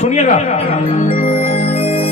सुनिएगा।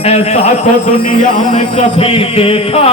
ऐसा तो दुनिया में कभी देखा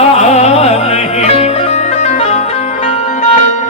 नहीं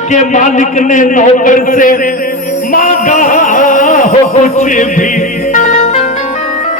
कि मालिक ने नौकर से मांगा हो कुछ भी।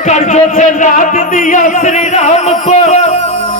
कर्जों से लाद दिया श्री राम को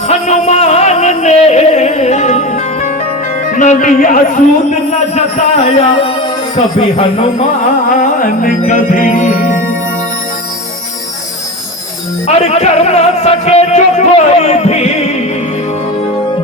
हनुमान ने, न लिया सूद न जताया कभी हनुमान कभी। और कर ना सके जो कोई भी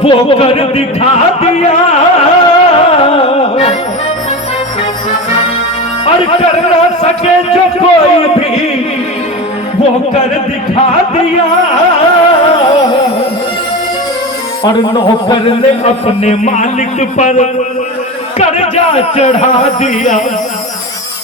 वो कर दिखा दिया। और कर ना सके जो कोई भी वो कर दिखा दिया। और नौकर ने अपने मालिक पर कर्जा चढ़ा दिया।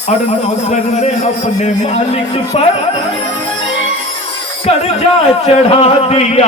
और नौकर ने अपने मालिक पर कर्जा चढ़ा दिया।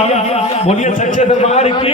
बोलिए सच्चे दरबार की।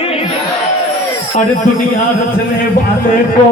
और दुनिया रचने वाले को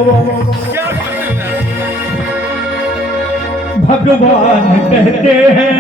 भगवान कहते हैं,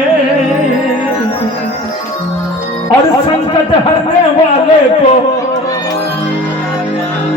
और संकट हरने वाले को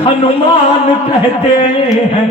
हनुमान कहते हैं।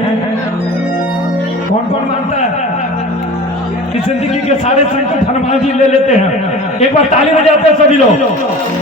कौन कौन मानता है कि जिंदगी के सारे संकट हनुमान जी ले लेते हैं? एक बार ताली बजाते हैं सभी लोग।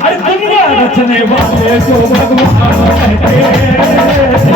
अरे दुनिया रचने वाले को भगवान कहते हैं,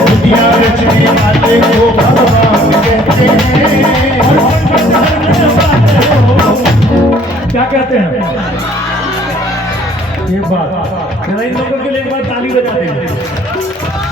दुनिया रचने वाले को भगवान कहते हैं, और संकट हरने वाले को क्या कहते हैं? एक बात इन लोगों के लिए एक बार ताली बजाते हैं।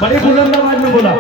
बड़े बुलंद आवाज में बोला,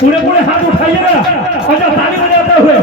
पूरे पूरे हाथ उठाइए ना और जब ताली बजाते हुए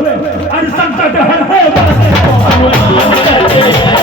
और संकट हरने वाले को हनुमान कहते हैं,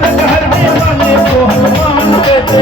संकट हरने वाले को हनुमान कहते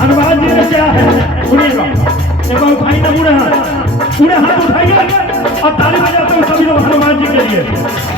हनुमान जी ने क्या है सुनिएगा। एक बार उठाइए ना पूरे हाथ उठाइए और ताली बजाते हैं सभी लोग हनुमान जी के लिए।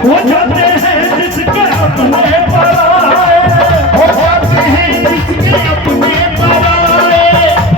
वो जाते हैं जिसके अपने पराए, वो जाते हैं जिसके अपने पराए,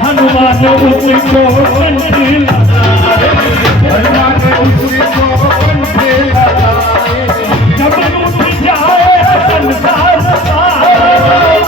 हनुमान उसको कंठी लगाए, हनुमान उसको कंठी लगाए। जब उठ जाए संसार सारा,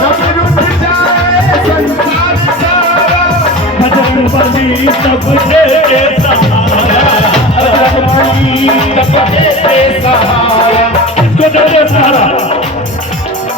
जब उठ जाए संसार सारा, भजन बली सब तेरे सहारा, भजन बली सब तेरे सहारा। किसको देते सहारा?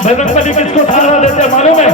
भजन बली किसको सहारा देते मालूम है?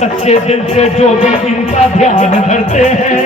सच्चे दिल से जो भी इनका ध्यान धरते हैं,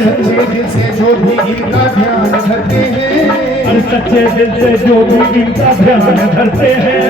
सच्चे दिल से जो भी इनका ध्यान धरते हैं, और सच्चे दिल से जो भी इनका ध्यान धरते हैं,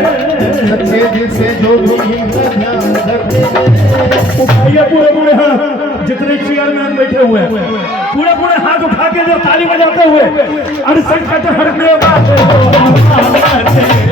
सच्चे दिल से जो भी इनका ध्यान धरते हैं। उठाइए पूरे हाथ, जितने चेयरमैन बैठे हुए हैं पूरे हाथ उठा के जो ताली बजाते हुए और संकट हरने वाले को हनुमान कहते हैं,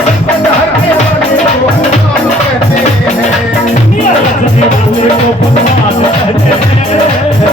संकट हरने वाले को हनुमान कहते हैं, दुनिया रचने वाले को भगवान कहते हैं,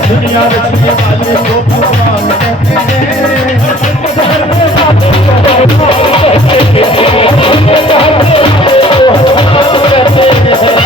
दुनिया रचने वाले को भगवान कहते हैं, संकट हरने वाले को भगवान कहते हैं, संकट हरने वाले को भगवान कहते हैं।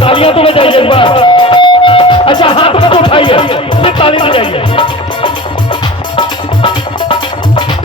तालियां तो बजाइए एक बार। अच्छा हाथ मत उठाइए, फिर ताली बजाइए।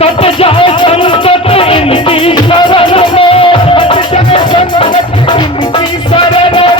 कट जाए संकट इनकी शरण में, कट जाए संकट इनकी शरण में,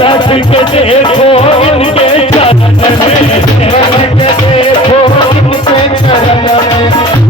बैठ के देखो इनके चरण में, बैठ के देखो इनके चरण में,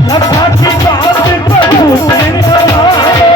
लखा की बात करूं जिंदगानी,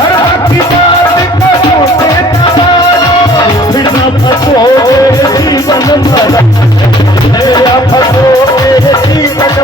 हर की बात करूं जिंदगानी, फिर न फंसोगे जीवन भर, मेरा फंसोगे जीवन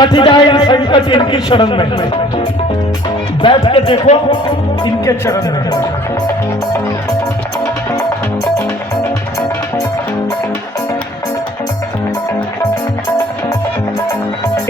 कट जाए संकट इनकी शरण में। बैठ के देखो इनके चरण में।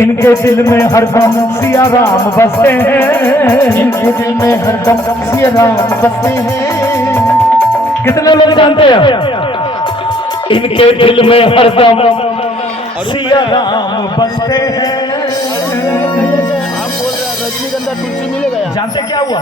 इनके दिल में हरदम सिया राम बसते हैं। इनके दिल में हरदम सिया राम बसते हैं। कितने लोग जानते हैं? इनके दिल में हरदम सिया राम बसते हैं। आप बोल रहे हैं रजनीगंधा तुलसी मिलेगा? जानते क्या हुआ?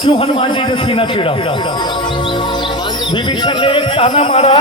क्यों हनुमान जी ने सीना चीरा? विभीषण ने एक ताना मारा,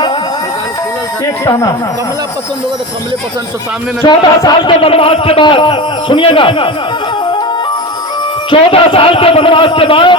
एक ताना। कमला पसंद होगा तो कमले पसंद तो सामने न। 14 साल के वनवास के बाद, सुनिएगा, 14 साल के वनवास के बाद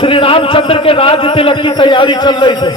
श्री रामचंद्र के राज तिलक की तैयारी चल रही थी।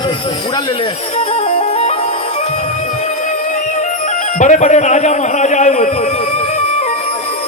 पूरा ले ले। बड़े बड़े राजा महाराजा आए हुए थे,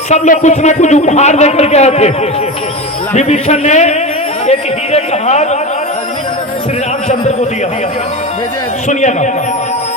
सब लोग कुछ ना कुछ उपहार लेकर के आए थे। विभीषण ने एक हीरे का हार श्री रामचंद्र को दिया। सुनिएगा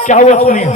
क्या हुआ, सुनिए।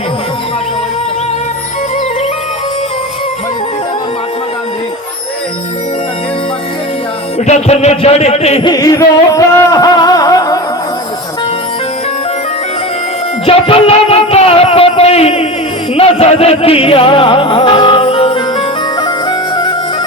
महात्मा गांधी रत्न जड़ित हीरो का जब लंका पति नजर किया,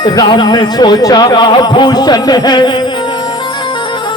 राम ने सोचा आभूषण है,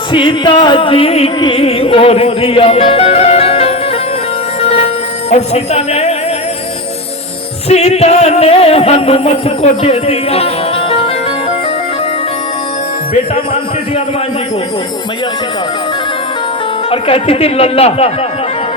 सीता जी की ओर दिया। और सीता ने हनुमत को दे दिया। बेटा मानती थी हनुमान जी को मैया सीता, और कहती थी लल्ला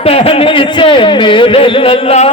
पहने से मेरे लल्ला,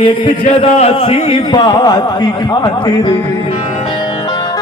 एक जरा सी बात की खातिर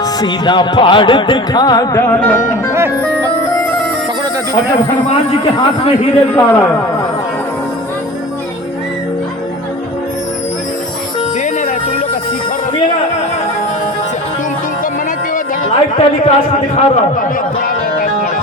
सीधा फाड़ दिखा डाला। और जब हनुमान जी के हाथ में हीरे का रहा है, दे नहीं रहे तुम लोग का शिखर। तुमको मना क्यों? लाइव टेलीकास्ट दिखा रहा हूं।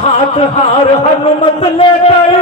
हाथ हार हनुमत लेकर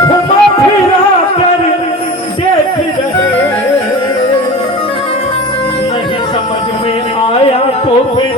घुमा फिरा कर देख रहे, नहीं समझ में आया तो फिर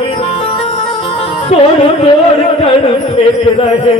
तोड़ तोड़ कर फेंक रहे।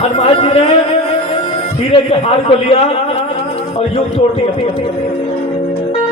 हनुमान जी ने हीरे के हार को लिया और यूं तोड़ दिया,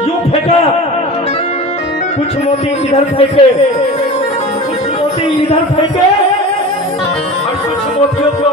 यूं फेंका। कुछ मोती इधर फेंके, कुछ मोती इधर फेंके, और कुछ मोतियों को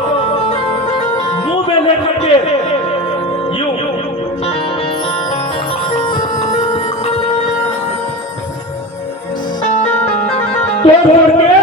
मुंह में लेकर के यूं तोड़ के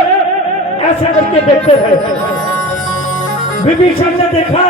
ऐसे करके देखते हैं। विभीषण ने देखा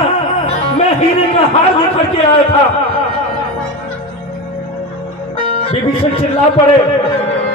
मैं हीरे का हार लेकर के आया था। विभीषण चिल्ला पड़े,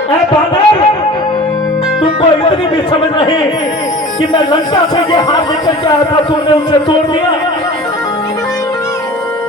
ऐ बानर, तुमको इतनी भी समझ नहीं कि मैं लंका से ये हार लेकर के आया था, तुमने उसे तोड़ दिया।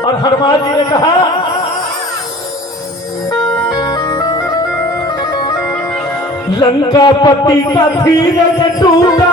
और हनुमान जी ने कहा लंकापति का धीरज टूटा,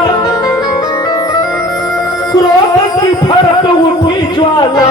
क्रोध की भड़क उठी ज्वाला,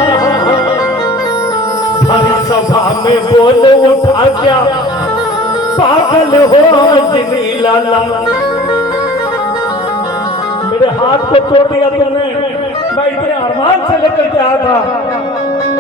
हरी सभा में बोल उठा क्या पागल हो अंजनी लाला। मेरे हाथ को तोड़ दिया तुमने, मैं इतने अरमान से लेकर के आया था।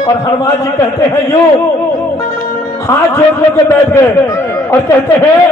और हनुमान जी कहते हैं यूं हाथ जोड़ के बैठ गए और कहते हैं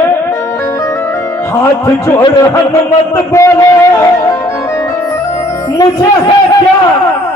हाथ जोड़ हनुमत बोले मुझे है क्या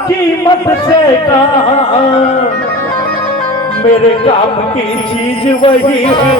कीमत से काम, मेरे काम की चीज वही है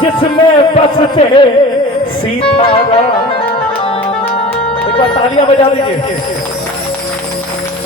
जिसमें बसते सीताराम। एक बार तालियां बजा लीजिए।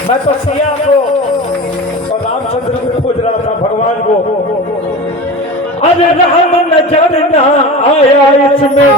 मैं तो सिया को और रामचंद्र को खोज रहा था, भगवान को। अरे राम नजर ना आया इसमें,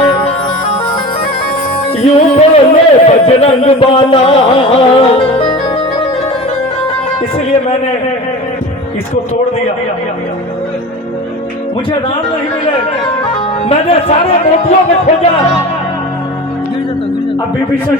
यूं बोले बजरंग बाला। इसलिए मैंने इसको तोड़ दिया। मुझे राम नहीं मिले, मैंने सारे मोतियों में खोजा। अब विभीषण